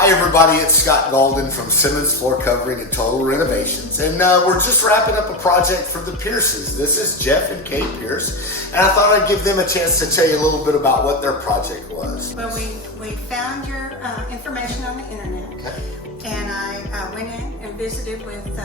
Hi everybody, it's Scott Golden from Simmons Floor Covering and Total Renovations, and we're just wrapping up a project for the Pearces. This is Jeff and Kate Pearce, and I thought I'd give them a chance to tell you a little bit about what their project was. Well, we found your information on the internet, Okay. and I went in and visited with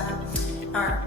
our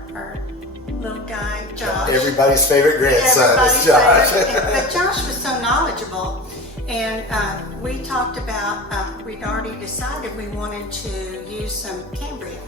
little guy, Josh. Everybody's favorite grandson is Josh. But Josh was so knowledgeable. And we talked about, we'd already decided we wanted to use some Cambria.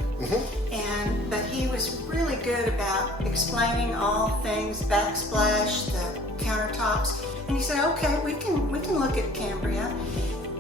But he was really good about explaining all things backsplash, the countertops. And he said, okay, we can look at Cambria.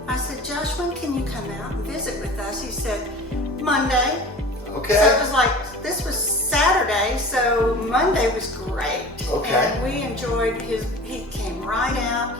I said, Josh, when can you come out and visit with us? He said, Monday. Okay. So it was like, this was Saturday, so Monday was great. Okay. And we enjoyed he came right out.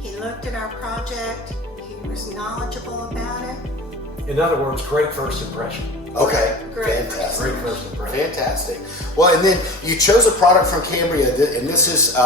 He looked at our project. He was knowledgeable about it. In other words, great first impression. Okay, Great. fantastic. Great first impression. Fantastic. Well, and then you chose a product from Cambria, and this is,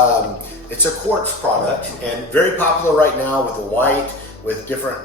it's a quartz product, and very popular right now with the white, with different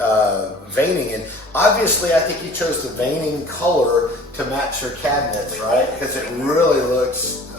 veining. And obviously, I think you chose the veining color to match your cabinets, right? Because it really looks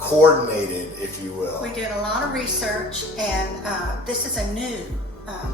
coordinated, if you will. We did a lot of research, and this is a new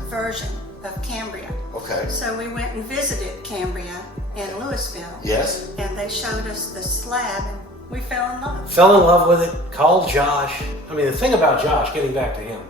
version of Cambria. Okay. So we went and visited Cambria in Louisville. Yes. And they showed us the slab, and we fell in love. Fell in love with it, called Josh. I mean, the thing about Josh, getting back to him,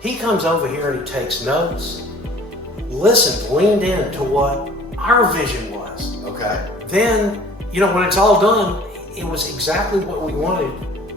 he comes over here and he takes notes, listened, leaned in to what our vision was. Okay. Then, you know, when it's all done, it was exactly what we wanted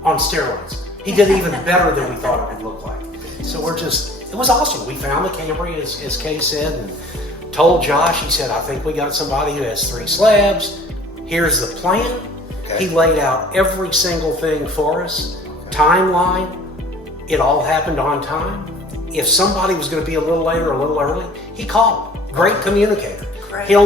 on steroids. He did even better than we thought it would look like. So it was awesome. We found the Cambria, as Kay said, and told Josh, he said, I think we got somebody who has 3 slabs. Here's the plan. Okay. He laid out every single thing for us. Timeline, it all happened on time. If somebody was going to be a little late or a little early, he called. Great communicator. Great. He'll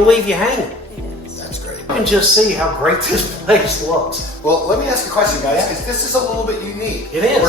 leave you hanging. That's great. You can just see how great this place looks. Well, let me ask you a question, guys, because this is a little bit unique. It is.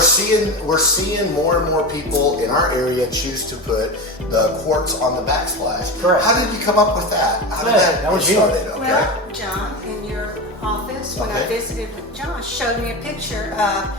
We're seeing more and more people in our area choose to put the quartz on the backsplash. Correct. How did you come up with that? How did Yeah, that that was get you. started? Okay. Well, John, in your office, when I Okay. visited with Josh, showed me a picture of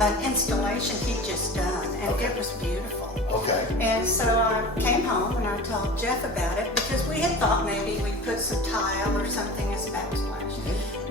an installation he'd just done, and Okay. it was beautiful. Okay. And so I came home and I told Jeff about it, because we had thought maybe we'd put some tile or something as backsplash.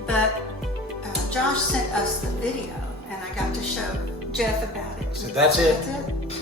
But Josh sent us the video, and I got to show Jeff about it. So that's it.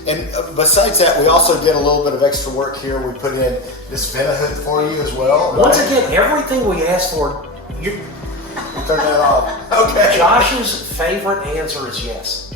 And besides that, we also did a little bit of extra work here. We put in this vent hood for you as well. Once right? again, everything we asked for, Turn that off. Okay. Josh's favorite answer is yes.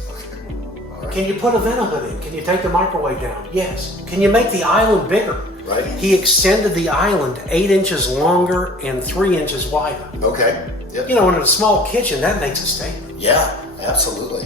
All right. Can you put a vent hood in? Can you take the microwave down? Yes. Can you make the island bigger? Right. He extended the island 8 inches longer and 3 inches wider. Okay. Yep. You know, in a small kitchen, that makes a statement. Yeah, absolutely.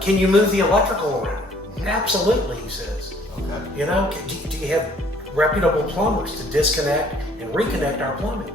Can you move the electrical around? Absolutely, he says. Okay. You know, do you have reputable plumbers to disconnect and reconnect our plumbing?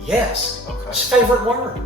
Yes. Okay. His favorite word.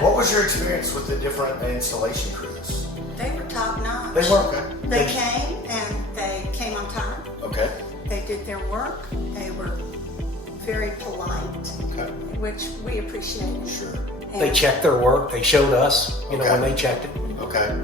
What was your experience with the different installation crews? They were top notch. They were. Okay. They came, and they came on time. Okay. They did their work. They were very polite, Okay. which we appreciated. Sure. They And checked their work. They showed us, you know, Okay. when they checked it. Okay.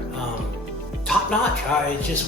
Top notch.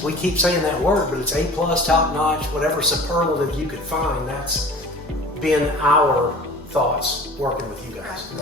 We keep saying that word, but it's A+, top notch, whatever superlative you could find. That's been our thoughts working with you guys.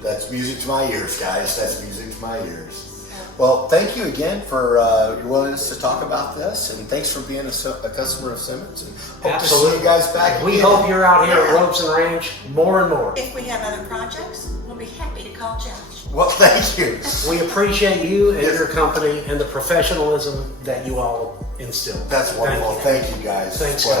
That's music to my ears, guys. That's music to my ears. Well, thank you again for your willingness to talk about this, and thanks for being a customer of Simmons. And hope to see you guys back We again. hope you're out here at Ropes and Ranch more and more. if we have other projects, we'll be happy to call Josh. Well, thank you. We appreciate you and your company and the professionalism that you all instill. That's wonderful. Thank you. Thank you, guys. Thanks, Pleasure.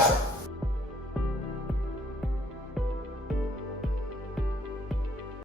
Scott.